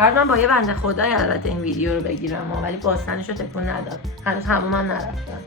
بعد من با یه بنده خدای البته این ویدیو رو بگیرم ولی بازتنشو تکون نداد. هنوز همومم نرفتم.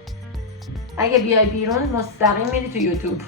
اگه بیای بیرون مستقیم میری تو یوتیوب.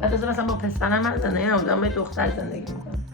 بعد مثلا با پسرم من زندگی نبودم، با دختر زندگی میکنم.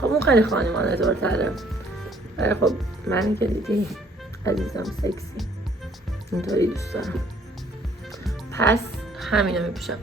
خب اون خیلی خانمانه دارتره. ولی خب من که دیدی عزیزم سکسی اینطوری دوست دارم. پس همینو میپوشم.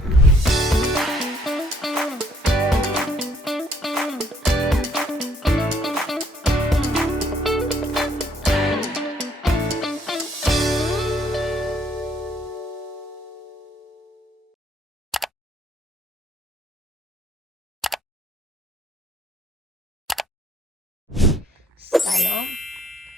سلام،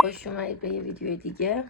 خوش اومدید به یه ویدیو دیگه.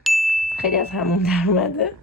خیلی از همون در اومده.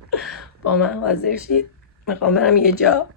با من حاضر شید، میخوام برم یه جا.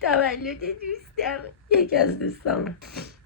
تولد دوستم، یکی از دوستام.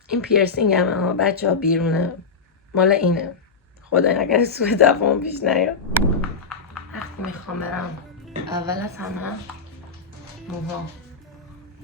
این پیرسینگ همه بچه ها بیرونه، مال اینه. خدا اگر سوء تفاهم پیش نیاد. وقتی میخوام برم اول از همه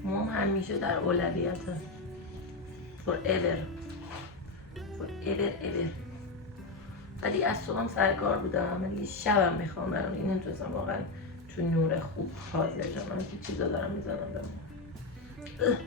موهام همیشه در اولویته. forever ولی از صبحم سر کار بودم، ولی شبم میخوام برم. این نمیتونستم واقعا تو نور خوب حاضر شم. من که چیزا دارم میزنم بمون.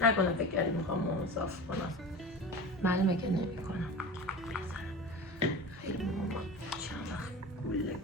نکنم فکر کردی میخوام موهامو صاف کنم. معلومه که نمی کنم. خیلی موهام چند وقت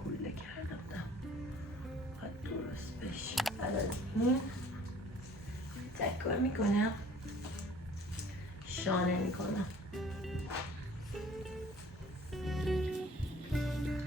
گله کرده بودم، باید درست بشه. بعد از این تکار میکنم، شانه میکنم.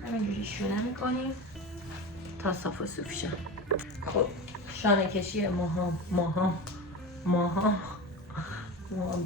همینجوری شونه میکنیم تا صاف و صوف شه. خب شانه کشی موهام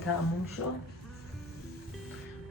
تموم شد.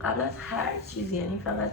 قبل از هر چیزی، یعنی فقط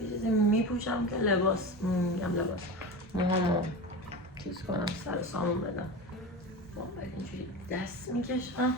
یه چیزی میپوشم که لباس موهامو چیز کنم، سر و سامون بدم. باید اینجوری دست میکشم.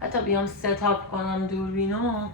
حتی بیام ستاپ کنم دوربینو،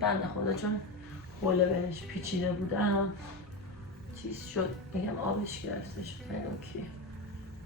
بنده خدا چون حوله بهش پیچیده بودم چیز شد، میگم آبش گرفتش.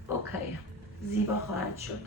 اوکی زیبا خواهد شد.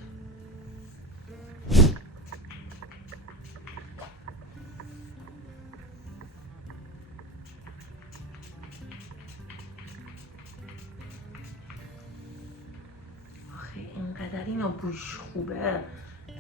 آخه اینقدر اینو بوش خوبه،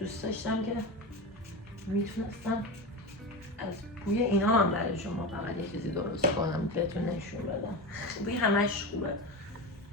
دوست داشتم که میتونستم از بوی اینا هم برای شما فقط یه چیزی درست کنم بهتون نشون بدم. بوی همش خوبه،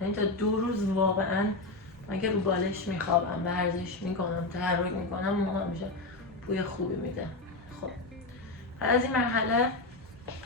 یعنی تا 2 روز واقعا من که رو بالش میخوابم، ورزش میکنم، تحرک میکنم، موها همیشه بوی خوبی میده. خب بعد از این مرحله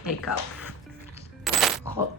میکاپ. خب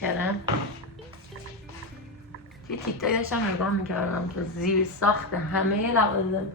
کرم یه تیک تاک داشتم نگاه میکردم که زیر ساخت همه لوازم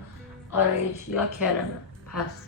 آرایشی یا کرمه. پس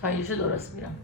تا اینجاشو درست میرم.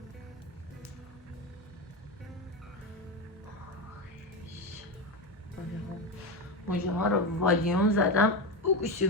موجه ها رو والیوم زدم. اوگوشو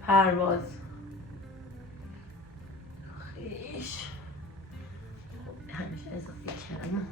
پرواز. خیش همیشه اضافه کرم.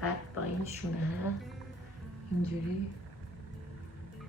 بعد با این شونه اینجوری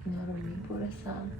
اینا رو میبرسم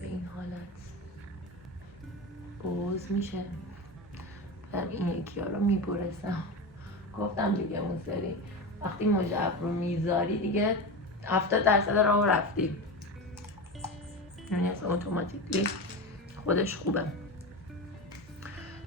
به این حالت، بوز میشه. بعد این یکی ها رو میبرسم. گفتم دیگه اون سری وقتی موجه ابرو میذاری دیگه 70% راه رفتی. یعنی از اتوماتیکلی خودش خوبه.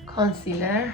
کانسیلر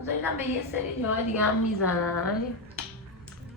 مزایدم به یه سری جاهای دیگه هم میزنم، ولی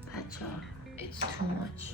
بچه ها it's too much.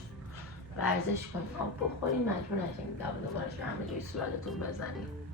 ورزش کنید، آب بخورید، مجبور نشین لوازمارش به همه جای صورتتون بزنید.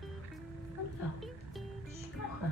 شوخه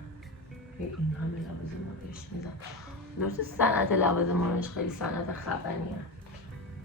این همه لوازمارش میزن. درسته صنعت لوازمارش خیلی صنعت خفنیه،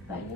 ولی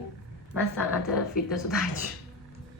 من صنعت فیتنس رو ترجیح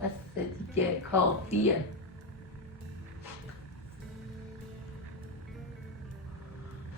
میدم. بس دیگه کافیه.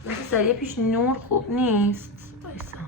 مثل سریع پیش نور خوب نیست بایستا،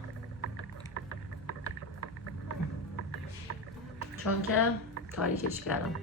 چون که تاریکش کردم،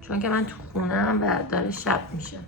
چون که من تو خونم و داره شب میشه،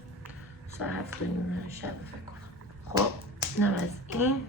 ساعت 7:30 شب فکر کنم. خب اینم از این.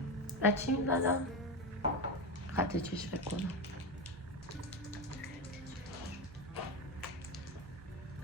و چی میزدم؟ خط چش فکر کنم.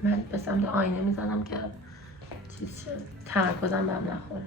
من به سمت آینه میزنم که چیز شد، تمرکزم به هم نخوره.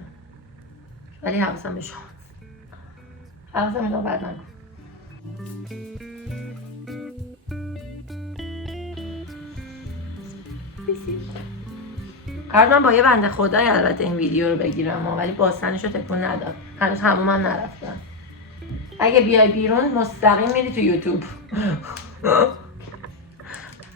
ولی حواسم به شما، حواسم اینو بد نکن. قرار من با یه بنده خدای البته این ویدیو رو بگیرم ولی بازتنش رو تکون نداد. هنوز همومم نرفتم. اگه بیای بیرون مستقیم میری تو یوتیوب.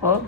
خب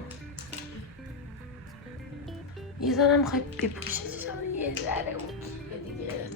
یه ذره میخوای بپوشی چشم یه ذره اوکیه دیگه.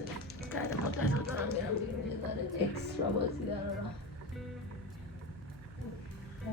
بعد مدت ها دارم میرم بیرون، یه ذره اکسترا بازی دارم.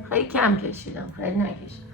خیلی کم کشیدم، خیلی نکشیدم.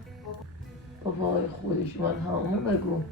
وای خودش من همون بگو.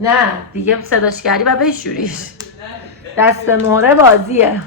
نه دیگه صداش کردی و بشوریش. دست به مهره بازیه.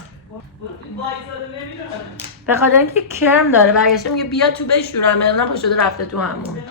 به خاطر اینکه کرم داره برگشته میگه بیا تو بشورم، مقدم پا شده رفته تو همون.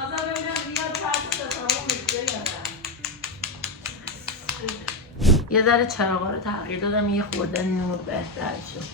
یه ذره چراغا رو تغییر دادم، یه خورده نور بهتر شد.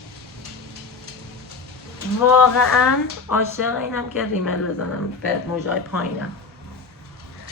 واقعا عاشق اینم که ریمل بزنم به موجای پایینم.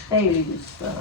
خیلی دوست دارم،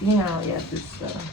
بی نهایت دوست دارم.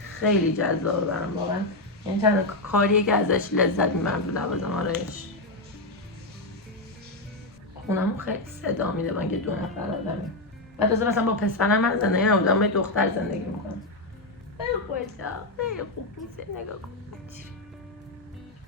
خیلی جذاب برام واقعا. این تنها کاریه که ازش لذت میبرم تو لوازم آرایش. خونمون خیلی صدا میده من که 2 نفر آدمیم. و تازه مثلا با پسرم من زندگی نبودم، با دختر زندگی میکنم. خیلی خوشم، خیلی خوب میشه. نگاه کن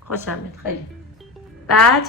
خوشم میاد خیلی. بعد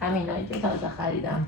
همینایی که تازه خریدم.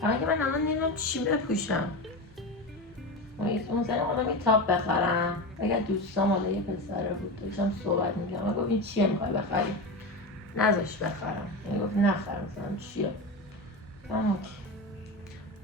فقط که من الان نمیدونم چی بپوشم. اون سری آدم یه تاپ بخرم. اگر دوستام حالا یه پسره بود داشتم صحبت میکردم، من گفت این چیه میخوای بخری؟ نذاش بخرم. من گفت نخر، مثلا چیه؟ گفتم اوکی.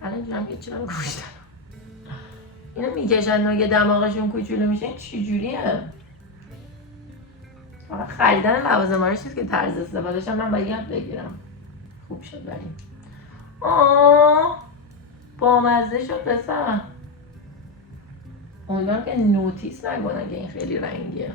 الان جونم که چرا گوش دارم. اینو میکشن و یه دماغشون کوچولو میشه، این چی جوریه؟ فقط خریدن لوازم آرایش نیست که طرز استفادهشم من باید یاد بگیرم. خوب شد بریم. بامزه شد پسر. امیدوارم که نوتیس نکنن که این خیلی رنگیه.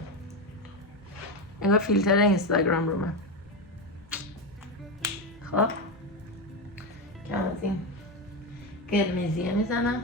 انگار فیلتر اینستاگرام رو من. خب کم از این قرمزیه میزنم.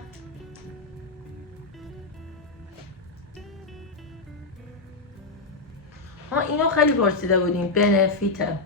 اینو خیلی پرسیده بودیم، بنفیته.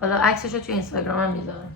حالا عکسش رو توی اینستاگرام هم میذارم.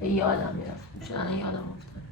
یادم میرفت، الان یادم افتاد.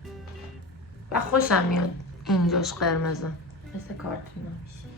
و خوشم میاد اینجاش قرمزه، مثل کارتونا میشه.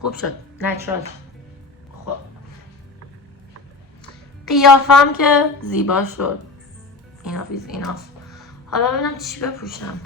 خوب شد، نچرال. خب قیافم که زیبا شد. ایناست. حالا ببینم چی بپوشم.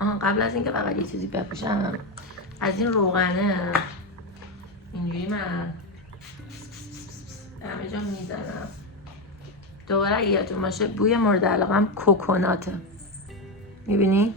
قبل از اینکه فقط یه چیزی بپوشم، از این روغنه اینجوری من همه جا میزنم. دوباره اگه یادتون باشه بوی مورد علاقه‌م کوکوناته. میبینی؟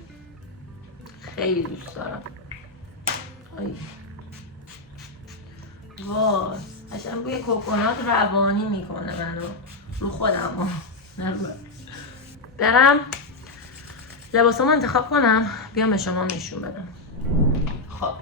خیلی دوست دارم. وای قشنگ بوی کوکونات روانی میکنه منو رو خودم. برم لباسامو انتخاب کنم بیام به شما نشون بدم. خب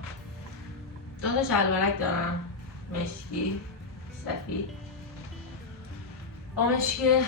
2 تا شلوارک دارم، مشکی سفید. با مشکی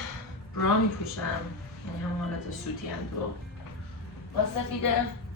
برا میپوشم، یعنی همون حالت سوتی اندو. با سفید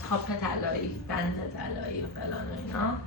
تاپ طلایی، بند طلایی و فلان و اینا.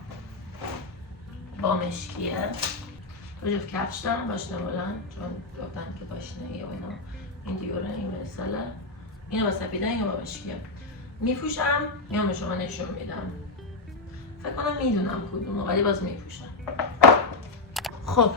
با مشکیه. 2 جفت کفش دارم پاشنه بلند، چون گفتن که پاشنه و اینا این دیوره این مثاله. اینو با سفیده، اینو با مشکیه میپوشم، میام به شما نشون میدم. فکر کنم میدونم کدومو ولی باز میپوشم. خب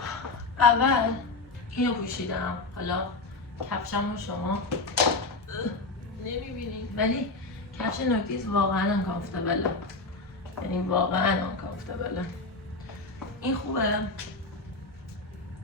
اول اینو پوشیدم، حالا کفشم رو شما نمیبینید ولی کفش نوکتیز واقعا انکامفتبله، یعنی واقعا انکامفتبله. این خوبه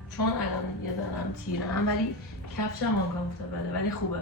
چون الان یه ذرم تیرم ولی کفشم انکامفتبله ولی خوبه،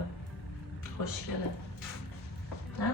خوشگله. نه؟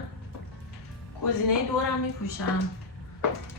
گزینه دورم میپوشم،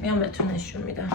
میام بهتون نشون میدم.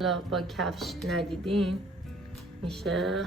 حالا با کفش ندیدین میشه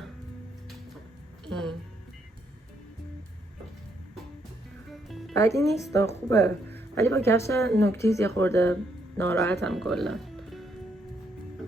بدی نیست، خوبه، ولی با کفش نوکتیز یه خورده ناراحتم کلا.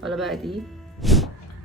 حالا بعدی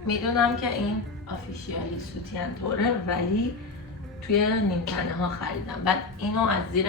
میدونم که این آفیشیالی سوتین طوره ولی توی نیمتنه ها خریدم. بعد اینو از زیر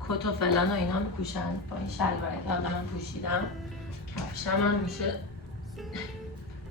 کت و فلان و اینا میپوشن با این شلواری که حالا من پوشیدم. کفشم هم میشه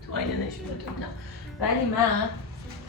تو آینه نشونتون میدم، ولی من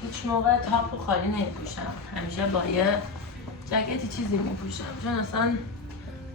هیچ موقع تاپ و خالی نمیپوشم، همیشه با یه جکتی چیزی میپوشم، چون اصلا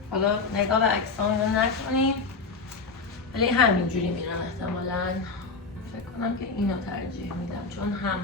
حالا نگاه به عکسام رو نکنیم ولی همینجوری میرم. احتمالاً فکر کنم که اینو ترجیح میدم، چون هم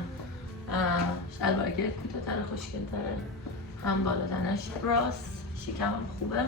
شلوارک کوتاه‌تر خوشگل‌تره، هم بالاتنش راست، شکمم خوبه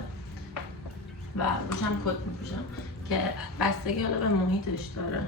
و روشم کت میپوشم که بستگی حالا به محیطش داره.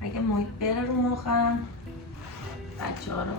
اگه محیط بره رو مخم بچه‌ها رو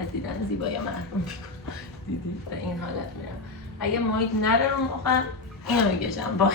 از دیدن زیبایی محروم میکنم، دیدی؟ به این حالت میرم. اگه محیط نره رو مخم اینو میکشم با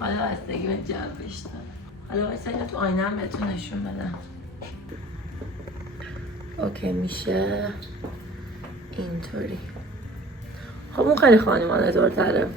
حالا بستگی به جوش داره. حالا واسه اینو تو آینه هم بهتون نشون بدم. اوکی میشه اینطوری. خب اون خیلی خانمانه طورتره،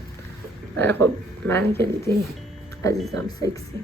ولی خب منی که دیدی عزیزم سکسی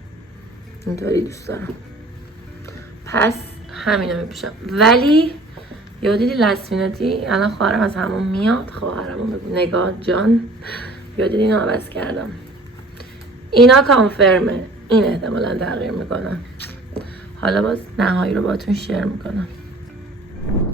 اینطوری دوست دارم، پس همینو میپوشم. ولی یه دیدی لسمیناتی الان خواهرم از همون میاد، خواهرمو بگو نگاه جان، یه دیدی اینو عوض کردم. اینا کانفرمه، این احتمالا تغییر میکنم. حالا باز نهایی رو باتون شیر میکنم.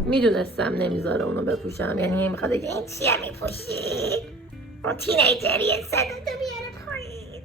میدونستم نمیذاره اونو بپوشم، یعنی میخواد بگه این چیه میپوشی؟ اون تینیجریه صداتو بیاره پایین،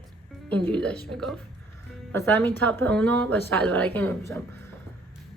اینجوری داشت میگفت. واسه همین تاپ اونو با شلوارک نمیپوشم.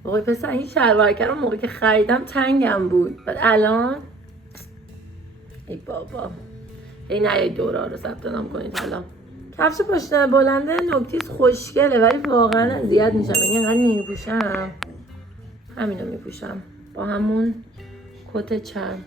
بابای پسر این شلوارک رو موقعی که خریدم تنگم بود، بعد الان ای بابا این نه دورا رو ثبت نام کنید. حالا کفش پاشنه بلنده نوکتیز خوشگله ولی واقعا اذیت میشم، یعنی انقدر نمیپوشم همینو میپوشم با همون کت چرم.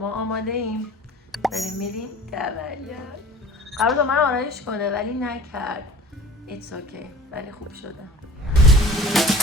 ما آماده ایم بریم میریم گوریان. قرار دو من آرایش کنه ولی نکرد. It's okay ولی خوب شده.